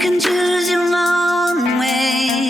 can choose your own way.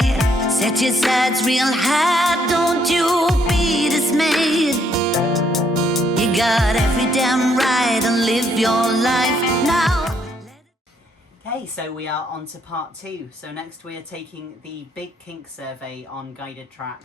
Set your sights real high, don't you be dismayed. You got every damn right to live your life now. Okay, so we are on to part 2. So next we are taking the Big Kink survey on guided track,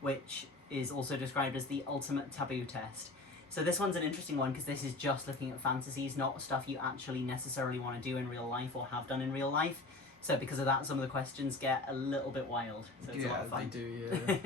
which is also described as the ultimate taboo test. So this one's an interesting one because this is just looking at fantasies, not stuff you actually necessarily want to do in real life or have done in real life. So because of that, some of the questions get a little bit wild. So it's a lot of fun. They do, yeah.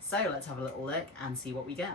So let's have a little look and see what we get.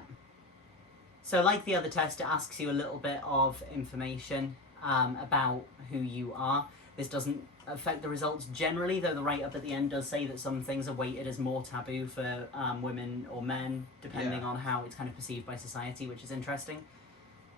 So like the other test, it asks you a little bit of information about who you are. This doesn't affect the results generally, though the write-up at the end does say that some things are weighted as more taboo for women or men, depending on how it's kind of perceived by society, which is interesting.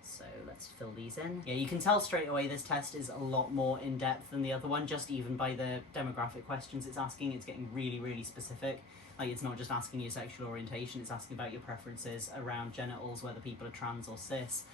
So let's fill these in. Yeah, you can tell straight away this test is a lot more in-depth than the other one, just even by the demographic questions it's asking. It's getting really, really specific. Like, it's not just asking your sexual orientation, it's asking about your preferences around genitals, whether people are trans or cis,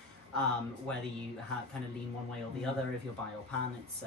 whether you kind of lean one way or the other, if you're bi or pan. It's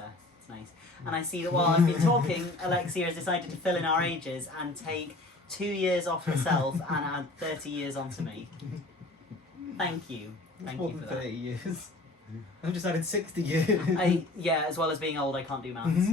nice. And I see that while I've been talking, Alexea has decided to fill in our ages and take 2 years off herself and add 30 years onto me. Thank you. Thank you for that. 30 years. I've just added 60 years. Yeah, as well as being old, I can't do maths.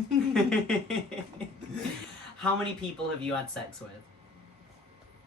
How many people have you had sex with?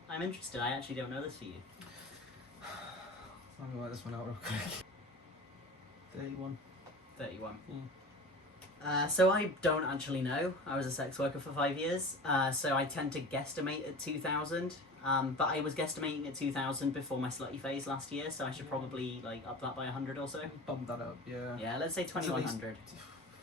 I'm interested. I actually don't know this for you. Let me work this one out real quick. 31. 31. So I don't actually know. I was a sex worker for 5 years, so I tend to guesstimate at 2,000. But I was guesstimating at 2,000 before my slutty phase last year, so I should probably like up that by 100 or so. Bump that up, yeah. Yeah, let's say 2,100.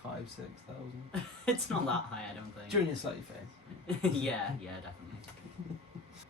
5,000, 6,000. It's not that high, I don't think. During your slutty phase. yeah, definitely.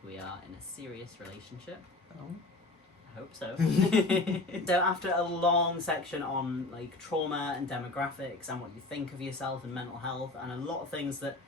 We are in a serious relationship. Oh. I hope so. So after a long section on like trauma and demographics and what you think of yourself and mental health and a lot of things that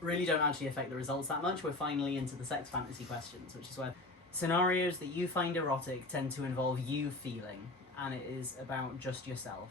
really don't actually affect the results that much, we're finally into the sex fantasy questions, which is where scenarios that you find erotic tend to involve you feeling, and it is about just yourself.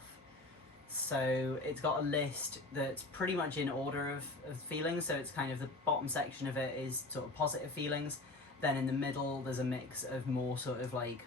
So it's got a list that's pretty much in order of feelings, so it's kind of the bottom section of it is sort of positive feelings, then in the middle there's a mix of more sort of like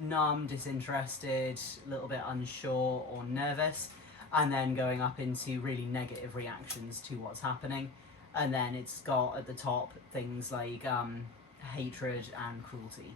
numb, disinterested, a little bit unsure or nervous, and then going up into really negative reactions to what's happening. And then it's got at the top things like hatred and cruelty.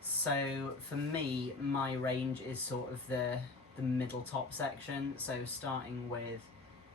So for me, my range is sort of the middle top section. So starting with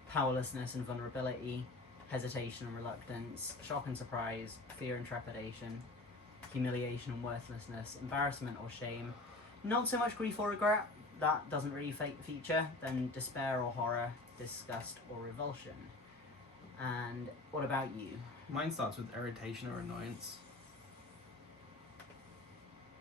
powerlessness and vulnerability, hesitation and reluctance, shock and surprise, fear and trepidation, humiliation and worthlessness, embarrassment or shame, not so much grief or regret, that doesn't really feature, then despair or horror, disgust or revulsion. And what about you? Mine starts with irritation or annoyance.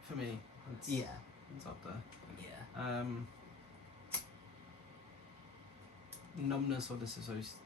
For me, it's up there. Yeah. Numbness or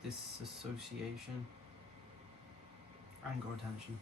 disassociation. Anger or tension.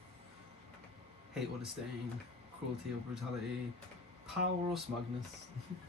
Hate or disdain. Cruelty or brutality. Power or smugness.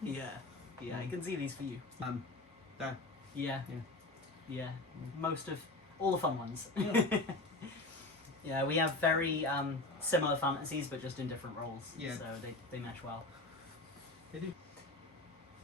Yeah, I can see these for you. Yeah. Most of all the fun ones. Yeah. Yeah, we have very similar fantasies, but just in different roles. Yeah. So they mesh well. They do.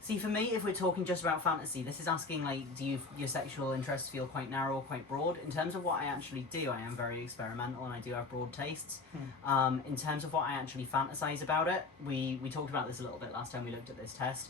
See, for me, if we're talking just about fantasy, this is asking, like, do your sexual interests feel quite narrow or quite broad? In terms of what I actually do, I am very experimental and I do have broad tastes. In terms of what I actually fantasize about it, we talked about this a little bit last time we looked at this test.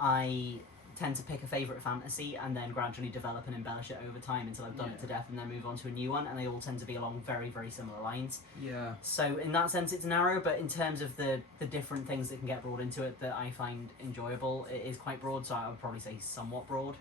I tend to pick a favourite fantasy and then gradually develop and embellish it over time until I've done it to death and then move on to a new one, and they all tend to be along very, very similar lines. Yeah. So in that sense it's narrow, but in terms of the different things that can get brought into it that I find enjoyable, it is quite broad, so I would probably say somewhat broad.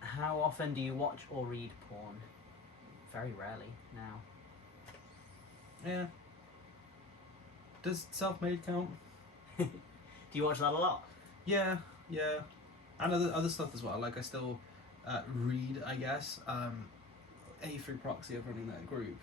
How often do you watch or read porn? Very rarely now. Yeah. Does self-made count? Do you watch that a lot? Yeah. And other stuff as well. Like, I still read, I guess. A, through proxy of running that group.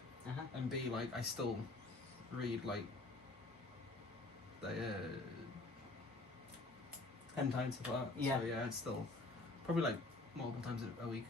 And B, like, I still read, like, 10 times of that. Yeah. So, yeah, it's still probably, like, multiple times a week.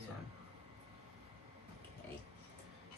Yeah. So.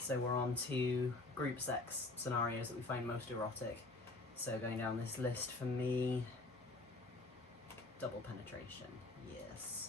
so we're on to group sex scenarios that we find most erotic. So going down this list for me, double penetration, yes.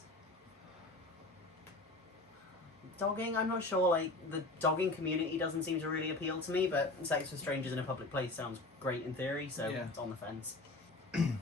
Dogging, I'm not sure, like, the dogging community doesn't seem to really appeal to me, but sex with strangers in a public place sounds great in theory, so Yeah. it's on the fence.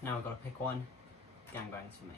Now we've got to pick one. Gangbangs for me.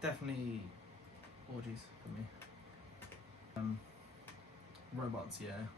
Definitely orgies for me. Robots, yeah.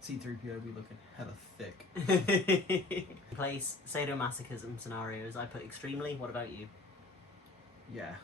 C-3PO be looking hella thick. Place sadomasochism scenarios. I put extremely. What about you? Yeah.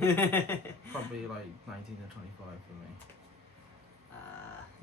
Yeah. Probably like 19 to 25 for me.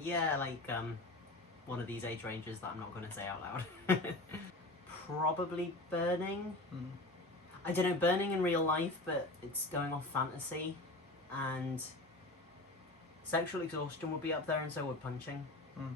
Yeah, like one of these age ranges that I'm not going to say out loud. Probably burning. Mm. I don't know, burning in real life, but it's going off fantasy, and sexual exhaustion would be up there, and so would punching. Mm.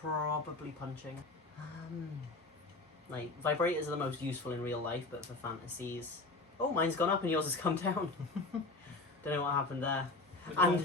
Probably punching. Like, vibrators are the most useful in real life, but for fantasies... Oh, mine's gone up and yours has come down. Don't know what happened there. And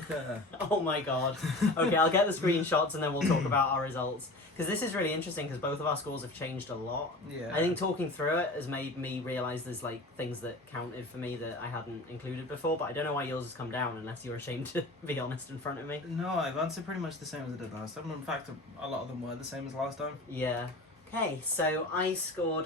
oh my god. Okay, I'll get the screenshots and then we'll talk about our results. Because this is really interesting because both of our scores have changed a lot. Yeah. I think talking through it has made me realise there's like things that counted for me that I hadn't included before, but I don't know why yours has come down unless you're ashamed to be honest in front of me. No, I've answered pretty much the same as I did last time. In fact, a lot of them were the same as last time. Yeah. Okay, so I scored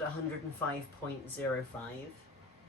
105.05.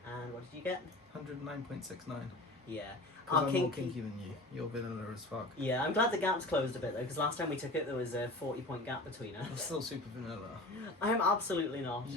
And what did you get? 109.69. Yeah. Because I'm more kinky than you. You're vanilla as fuck. Yeah, I'm glad the gap's closed a bit though, because last time we took it there was a 40-point gap between us. I'm still super vanilla. I am absolutely not.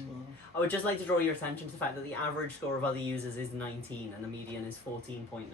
I would just like to draw your attention to the fact that the average score of other users is 19 and the median is 14.9.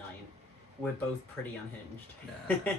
We're both pretty unhinged. Yeah.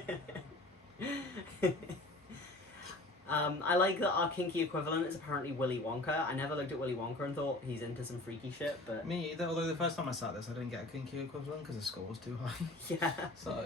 I like that our kinky equivalent is apparently Willy Wonka. I never looked at Willy Wonka and thought he's into some freaky shit, but... Me either, although the first time I sat this I didn't get a kinky equivalent because the score was too high. Yeah. So...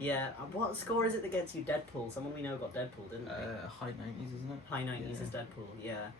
Yeah, what score is it that gets you Deadpool? Someone we know got Deadpool, didn't they? High 90s, isn't it? High 90s is Deadpool, yeah.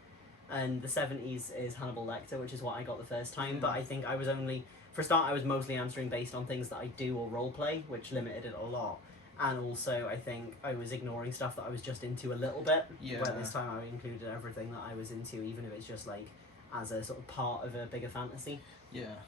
And the 70s is Hannibal Lecter, which is what I got the first time, but I think I was only... For a start, I was mostly answering based on things that I do or roleplay, which limited it a lot. And also, I think I was ignoring stuff that I was just into a little bit. Yeah. Where this time I included everything that I was into, even if it's just like as a sort of part of a bigger fantasy. Yeah.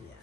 Yeah.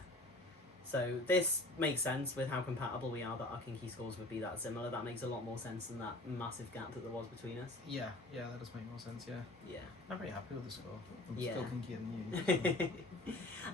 So this makes sense with how compatible we are, that our kinky scores would be that similar. That makes a lot more sense than that massive gap that there was between us. Yeah, that does make more sense, yeah. Yeah. I'm very happy with the score. I'm Yeah. still kinkier than you.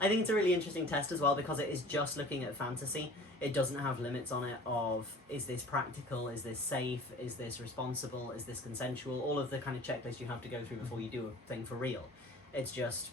I think it's a really interesting test as well because it is just looking at fantasy. It doesn't have limits on it of, is this practical, is this safe, is this responsible, is this consensual, all of the kind of checklist you have to go through before you do a thing for real. It's just,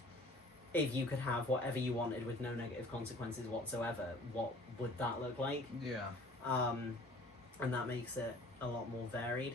if you could have whatever you wanted with no negative consequences whatsoever, what would that look like? Yeah. And that makes it a lot more varied.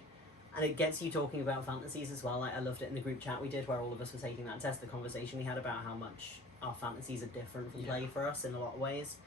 And it gets you talking about fantasies as well. Like, I loved it in the group chat we did where all of us were taking that test, the conversation we had about how much our fantasies are different from play for us in a lot of ways.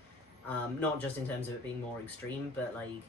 Not just in terms of it being more extreme, but like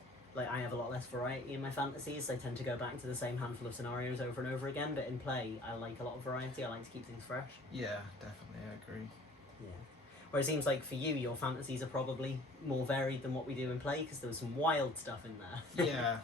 I have a lot less variety in my fantasies. I tend to go back to the same handful of scenarios over and over again, but in play, I like a lot of variety. I like to keep things fresh. Yeah, definitely, I agree. Yeah. Where it seems like for you, your fantasies are probably more varied than what we do in play, because there was some wild stuff in there. Yeah.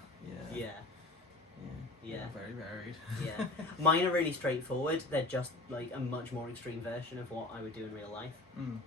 Yeah. Very varied. Yeah. Mine are really straightforward. They're just like a much more extreme version of what I would do in real life. Mm.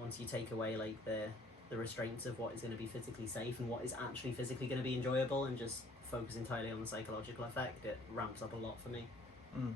Once you take away like the restraints of what is going to be physically safe and what is actually physically going to be enjoyable, and just focus entirely on the psychological effect, it ramps up a lot for me. Mm.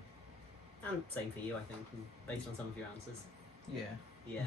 And same for you, I think, based on some of your answers. Yeah. Yeah.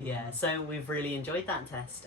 Yeah, so we've really enjoyed that test.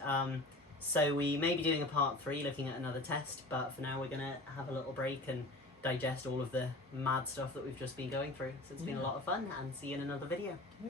So we may be doing a part 3 looking at another test, but for now we're going to have a little break and digest all of the mad stuff that we've just been going through. So it's been a lot of fun, and see you in another video.